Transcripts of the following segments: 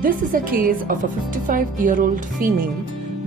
This is a case of a 55-year-old female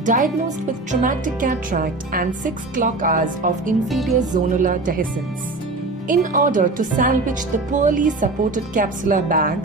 diagnosed with traumatic cataract and 6 clock hours of inferior zonular dehiscence. In order to salvage the poorly supported capsular bag,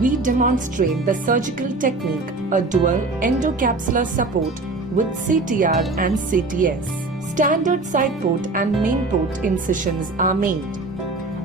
we demonstrate the surgical technique, a dual endocapsular support with CTR and CTS. Standard side port and main port incisions are made.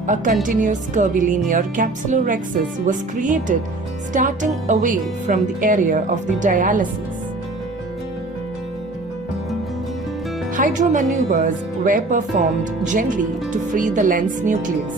A continuous curvilinear capsulorhexis was created starting away from the area of the dialysis. Hydromaneuvers were performed gently to free the lens nucleus.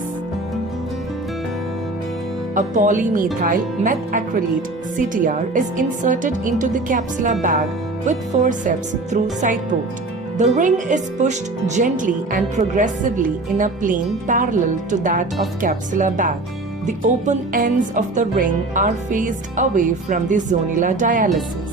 A polymethyl methacrylate CTR is inserted into the capsular bag with forceps through side port. The ring is pushed gently and progressively in a plane parallel to that of capsular bag. The open ends of the ring are faced away from the zonular dialysis.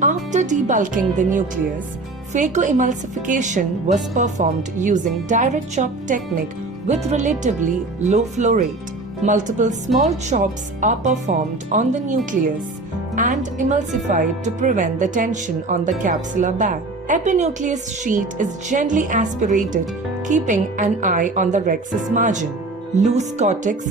After debulking the nucleus, phacoemulsification was performed using direct chop technique with relatively low flow rate. Multiple small chops are performed on the nucleus and emulsified to prevent the tension on the capsular bag. Epinucleus sheet is gently aspirated, keeping an eye on the rhexis margin. Loose cortex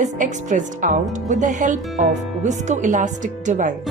is expressed out with the help of viscoelastic device.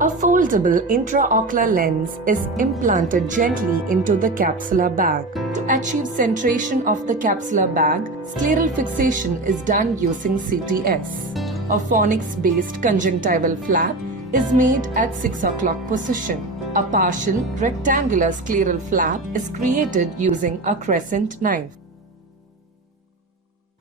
A foldable intraocular lens is implanted gently into the capsular bag. To achieve centration of the capsular bag, scleral fixation is done using CTS. A Phonics-based conjunctival flap is made at 6 o'clock position. A partial rectangular scleral flap is created using a crescent knife.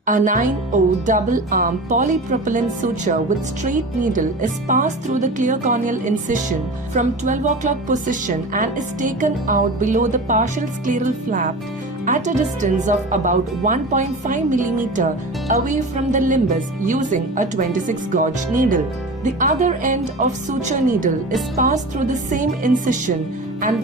A 9O double-arm polypropylene suture with straight needle is passed through the clear corneal incision from 12 o'clock position and is taken out below the partial scleral flap at a distance of about 1.5 mm away from the limbus using a 26 gauge needle. The other end of suture needle is passed through the same incision and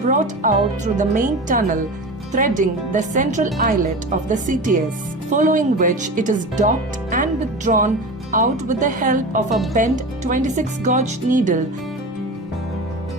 brought out through the main tunnel, threading the central eyelet of the CTS, following which it is docked and withdrawn out with the help of a bent 26 gauge needle.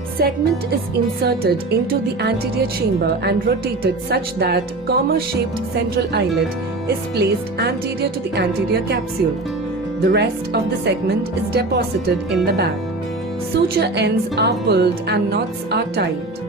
Segment is inserted into the anterior chamber and rotated such that comma-shaped central eyelet is placed anterior to the anterior capsule. The rest of the segment is deposited in the bag. Suture ends are pulled and knots are tied.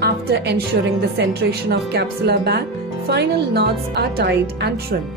After ensuring the centration of capsular bag, final knots are tied and trimmed.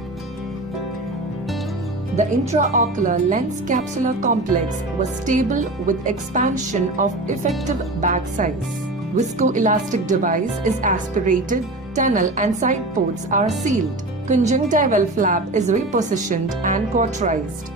The intraocular lens capsular complex was stable with expansion of effective bag size. Viscoelastic device is aspirated, tunnel and side ports are sealed. Conjunctival flap is repositioned and cauterized.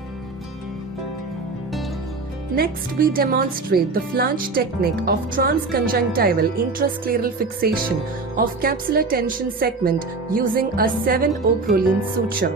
Next, we demonstrate the flange technique of transconjunctival intrascleral fixation of capsular tension segment using a 7O proline suture.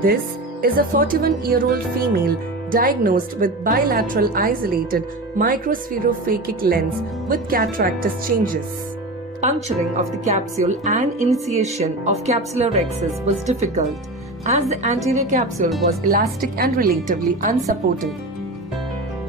This is a 41-year-old female diagnosed with bilateral isolated microspherophakic lens with cataractus changes. Puncturing of the capsule and initiation of capsulorhexis was difficult, as the anterior capsule was elastic and relatively unsupported.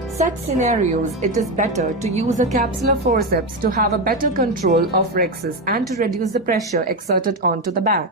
Such scenarios, it is better to use a capsular forceps to have a better control of rhexis and to reduce the pressure exerted onto the bag.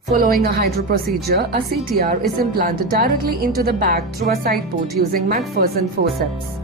Following a hydro procedure, a CTR is implanted directly into the bag through a side port using McPherson forceps.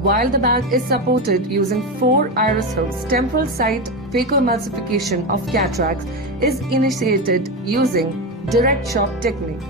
While the bag is supported using 4 iris hooks, temporal site phacoemulsification of cataracts is initiated using direct chop technique.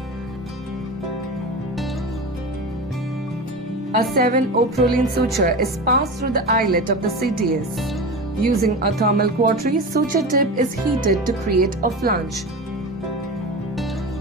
A 7O proline suture is passed through the eyelet of the CTS. Using a thermal cautery, suture tip is heated to create a flange.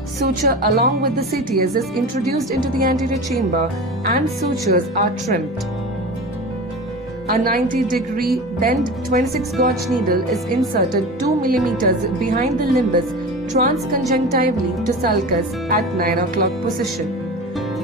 Suture along with the CTS is introduced into the anterior chamber and sutures are trimmed. A 90-degree bent 26 gauge needle is inserted 2 mm behind the limbus transconjunctivally to sulcus at 9 o'clock position.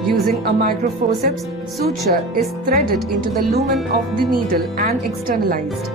Using a microforceps, suture is threaded into the lumen of the needle and externalized.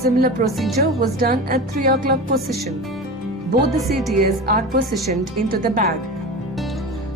Similar procedure was done at 3 o'clock position. Both the CTAs are positioned into the bag.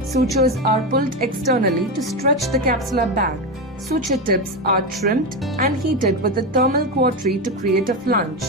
Sutures are pulled externally to stretch the capsular bag. Suture tips are trimmed and heated with a thermal quadri to create a flange.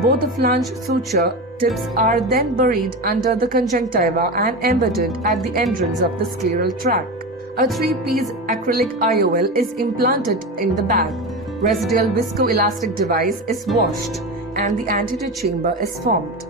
Both the flange suture tips are then buried under the conjunctiva and embedded at the entrance of the scleral tract. A 3-piece acrylic IOL is implanted in the bag. Residual viscoelastic device is washed and the anterior chamber is formed.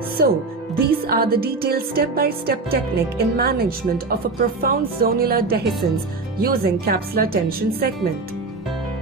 So, these are the detailed step-by-step technique in management of a profound zonular dehiscence using capsular tension segment.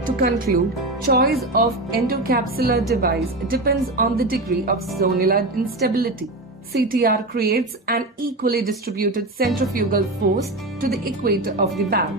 To conclude, choice of endocapsular device depends on the degree of zonular instability. CTR creates an equally distributed centrifugal force to the equator of the bag.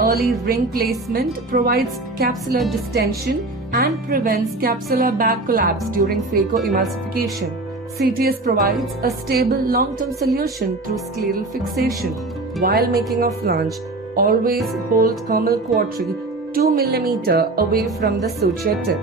Early ring placement provides capsular distension and prevents capsular bag collapse during phacoemulsification. CTS provides a stable long-term solution through scleral fixation. While making a flange, always hold thermal quadri 2 mm away from the suture tip.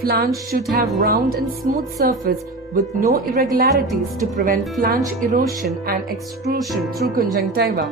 Flange should have round and smooth surface with no irregularities to prevent flange erosion and extrusion through conjunctiva.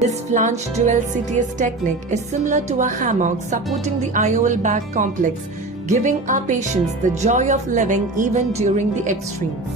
This flange dual CTS technique is similar to a hammock supporting the IOL bag complex, giving our patients the joy of living even during the extremes.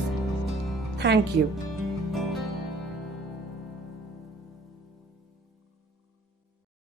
Thank you.